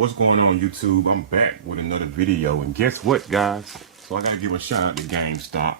What's going on, YouTube? I'm back with another video, and guess what, guys? So I gotta give a shout out to GameStop.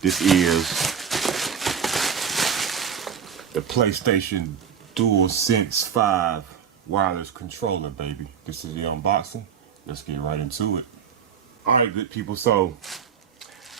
This is the PlayStation DuelSense 5 wireless controller, baby. This is the unboxing. Let's get right into it. Alright, good people, so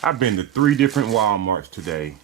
I've been to 3 different Walmarts today.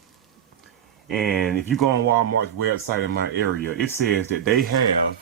And if you go on Walmart's website in my area, it says that they have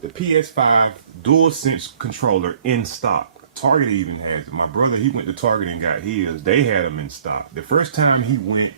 the PS5 DualSense controller in stock. Target even has it. My brother, he went to Target and got his. They had them in stock. The first time he went,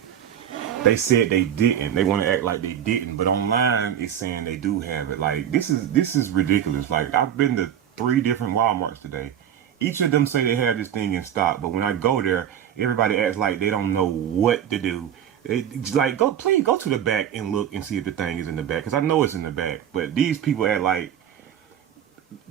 they said they didn't. They want to act like they didn't, but online it's saying they do have it. Like, this is ridiculous. Like, I've been to 3 different Walmarts today. Each of them say they have this thing in stock, but when I go there, everybody acts like they don't know what to do. It's like, please go to the back and look and see if the thing is in the back, because I know it's in the back. But these people act like,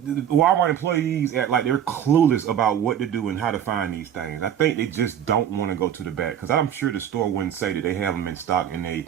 the Walmart employees act like they're clueless about what to do and how to find these things. I think they just don't want to go to the back, because I'm sure the store wouldn't say that they have them in stock and they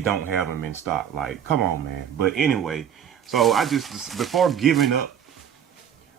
don't have them in stock. Like, come on, man. But anyway, so I just, before giving up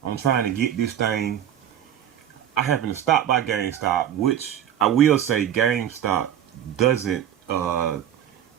on trying to get this thing, I happened to stop by GameStop, which I will say GameStop doesn't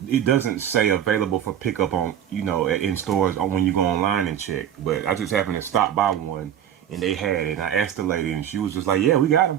it doesn't say available for pickup on, you know, in stores or when you go online and check. But I just happened to stop by one and they had it. And I asked the lady and she was just like, yeah, we got them.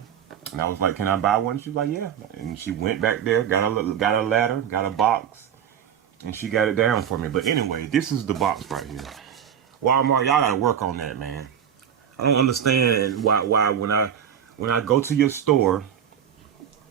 And I was like, can I buy one? She was like, yeah. And she went back there, got a ladder, got a box, and she got it down for me. But anyway, this is the box right here. Walmart, y'all gotta work on that, man. I don't understand why when I go to your store,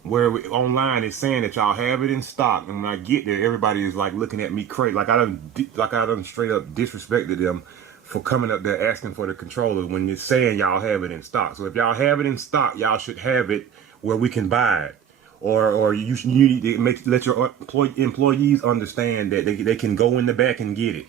where online is saying that y'all have it in stock, and when I get there, everybody is like looking at me crazy, like I done straight up disrespected them for coming up there asking for the controller when it's saying y'all have it in stock. So if y'all have it in stock, y'all should have it where we can buy it, or you need to let your employees understand that they can go in the back and get it.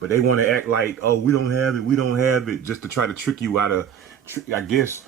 But they want to act like, oh, we don't have it, just to try to trick you out of, I guess,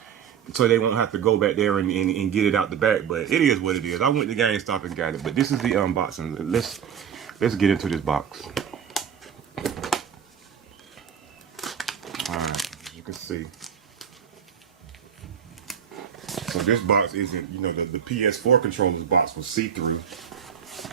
so they won't have to go back there and get it out the back. But it is what it is. I went to GameStop and got it. But this is the unboxing. Let's get into this box. Alright, as you can see. So this box isn't, you know, the PS4 controller's box was see-through.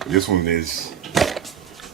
This one is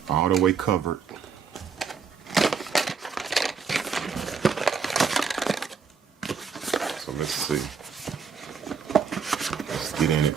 all the way covered. So let's see. Let's get in it.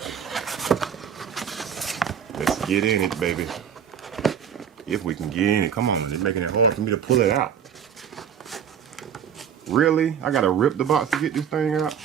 Let's get in it, baby. If we can get in it. Come on, they're making it hard for me to pull it out. Really? I gotta rip the box to get this thing out?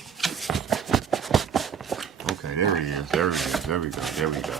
Okay, there it is. There it is. There we go. There we go.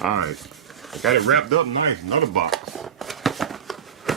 Alright. I got it wrapped up nice. Another box.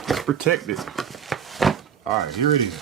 It's protected. Alright, here it is.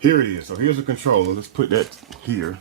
Here it is. So here's the controller. Let's put that here.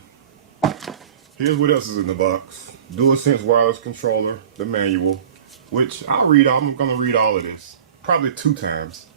Here's what else is in the box. DualSense wireless controller, the manual, which I'll read. I'm gonna read all of this probably 2 times,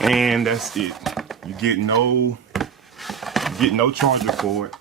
and that's it. You get no charger for it.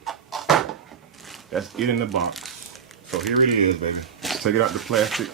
That's it in the box. So here it is, baby. Let's take it out the plastic.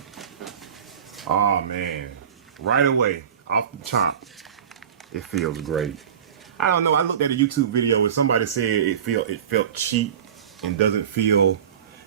Oh man, right away off the top, it feels great. I don't know. I looked at a YouTube video and somebody said it felt cheap and doesn't feel.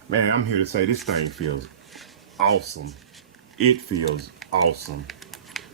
Man, I'm here to say this thing feels awesome. It feels awesome.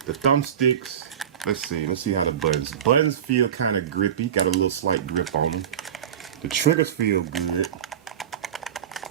The thumbsticks. Let's see how the buttons feel kind of grippy. Got a little slight grip on them. The triggers feel good.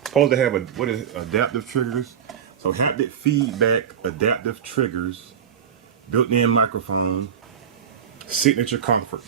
Supposed to have adaptive triggers. So haptic feedback, adaptive triggers, built-in microphone. Signature comfort.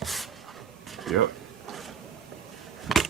Yep.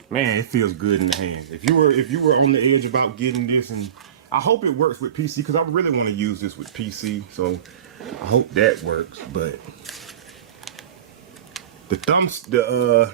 Man, it feels good in the hands. If you were on the edge about getting this, and I hope it works with PC, because I really want to use this with PC, so I hope that works. But the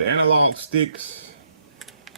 analog sticks,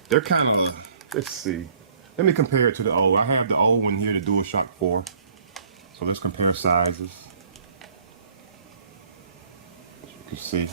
they're kind of, let's see. Let me compare it to the old. I have the old one here, the DualShock 4. So let's compare sizes. See,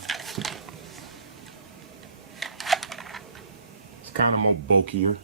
it's kind of more bulkier,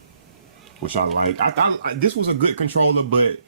which I like. I this was a good controller, but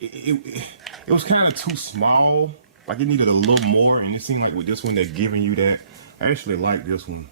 it was kind of too small Like it needed a little more, and it seemed like with this one they're giving you that. I actually like this one.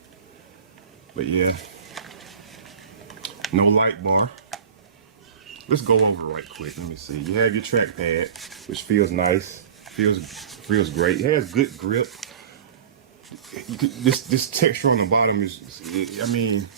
But yeah. No light bar. Let's go over right quick. Let me see. You have your trackpad, which feels nice. Feels great. It has good grip. This texture on the bottom is, I mean,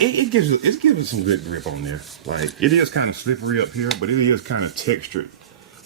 it gives it some good grip on there. Like it is kind of slippery up here, but it is kind of textured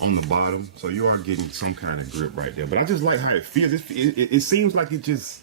on the bottom, so you are getting some kind of grip right there. But I just like how it feels. It seems like it just,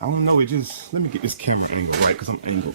I don't know. It just, let me get this camera angle right, because I'm angled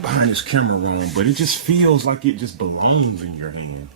behind this camera roll, but it just feels like it just belongs in your hand,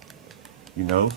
you know.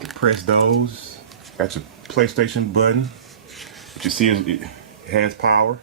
You press those, got your PlayStation button. What you see is it has power.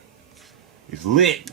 It's lit.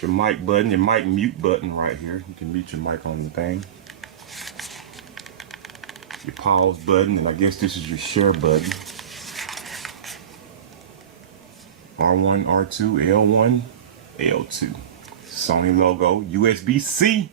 Your mic button, your mic mute button right here. You can mute your mic on the thing. Your pause button, and I guess this is your share button. R1, R2, L1, L2. Sony logo, USB-C,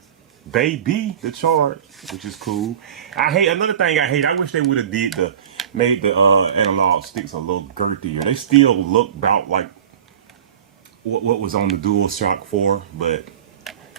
baby, the charge, which is cool. I hate, another thing I hate, I wish they would have made the analog sticks a little girthier. They still look about like what was on the DualShock 4, but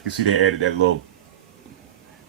you see they added that little,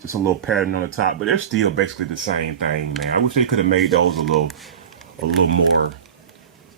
just a little pattern on the top, but they're still basically the same thing, man. I wish they could have made those a little more,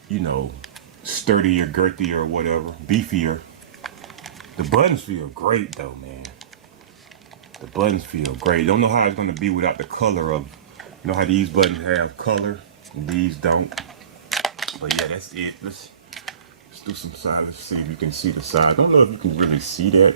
you know, sturdier, girthier, or whatever, beefier. The buttons feel great though, man. The buttons feel great. Don't know how it's gonna be without the color of, you know how these buttons have color and these don't. But yeah, that's it. Let's do some side. Let's see if you can see the side. I don't know if you can really see that,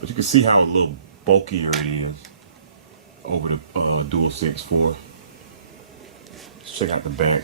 but you can see how a little bulkier it is over the DualSense 4. Let's check out the back.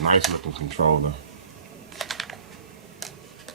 Nice looking controller.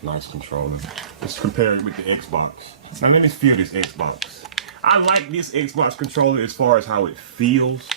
Nice controller. Let's compare it with the Xbox. Now let me feel this Xbox. I like this Xbox controller as far as how it feels.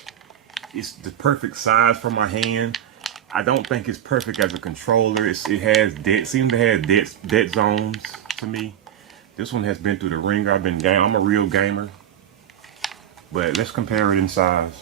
It's the perfect size for my hand. I don't think it's perfect as a controller. It seems to have dead zones to me. This one has been through the ringer. I'm a real gamer. But let's compare it in size.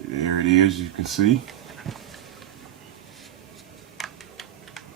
There it is, you can see.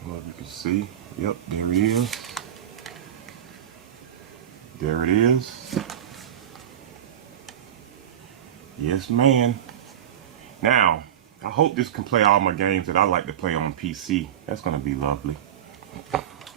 Well, you can see. Yep, there it is. There it is. Yes, man. Now, I hope this can play all my games that I like to play on PC. That's gonna be lovely.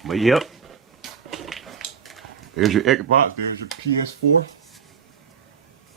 But yep. There's your Xbox, there's your PS4.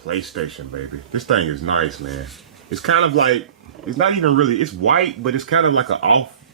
PlayStation, baby. This thing is nice, man. It's kind of like, it's not even really, it's white, but it's kind of like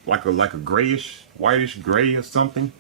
like a grayish, whitish gray or something.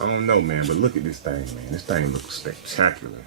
I don't know, man, but look at this thing, man. This thing looks spectacular.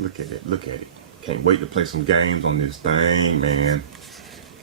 Look at it, look at it. Can't wait to play some games on this thing, man.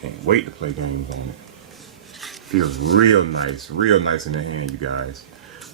Can't wait to play games on it. Feels real nice in the hand, you guys.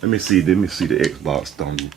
Let me see the Xbox on you.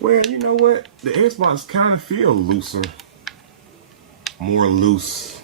Well, you know what? The Xbox kind of feel looser. More loose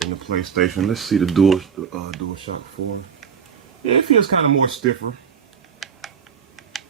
than the PlayStation. Let's see the DualShock 4. Yeah, it feels kind of more stiffer.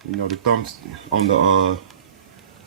You know, the thumbs on the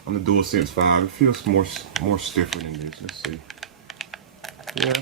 DualSense 5, it feels more stiffer than this. Let's see. Yeah,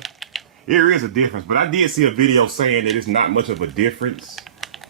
there is a difference, but I did see a video saying that it's not much of a difference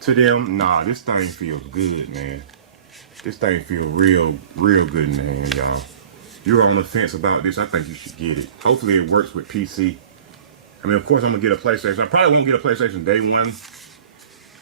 to them. Nah, this thing feels good, man. This thing feels real good in the hand, y'all. If you're on the fence about this, I think you should get it. Hopefully it works with PC. I mean, of course I'm gonna get a PlayStation. I probably won't get a PlayStation day one,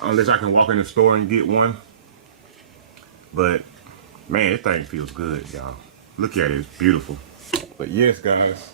unless I can walk in the store and get one. But man, this thing feels good, y'all. Look at it, it's beautiful. But yes, guys,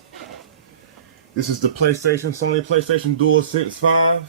this is the Sony PlayStation DualSense 5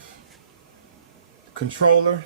controller.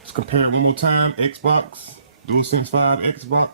Let's compare it one more time. Xbox, DualSense 5 Xbox,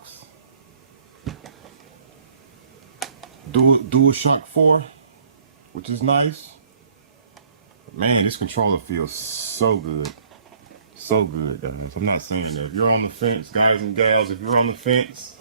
DualShock 4, which is nice. But man, this controller feels so good. So good, guys. I'm not saying that. If you're on the fence, guys and gals, if you're on the fence,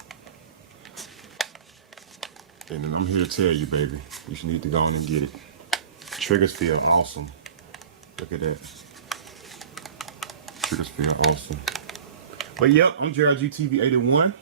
then I'm here to tell you, baby, you should need to go on and get it. Triggers feel awesome. Look at that. Triggers feel awesome. But yep, I'm Gerald GTV81.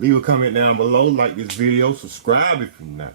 Leave a comment down below, like this video, subscribe if you're not.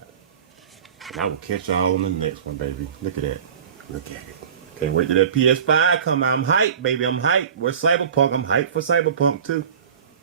And I will catch y'all on the next one, baby. Look at that. Look at it. Can't wait till that PS5 come out. I'm hyped, baby. I'm hyped. Where's Cyberpunk? I'm hyped for Cyberpunk too.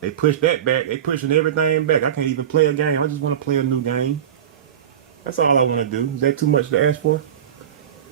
They pushed that back. They pushing everything back. I can't even play a game. I just want to play a new game. That's all I want to do. Is that too much to ask for?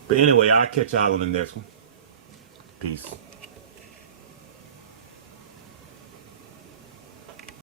But anyway, I'll catch y'all on the next one. Peace.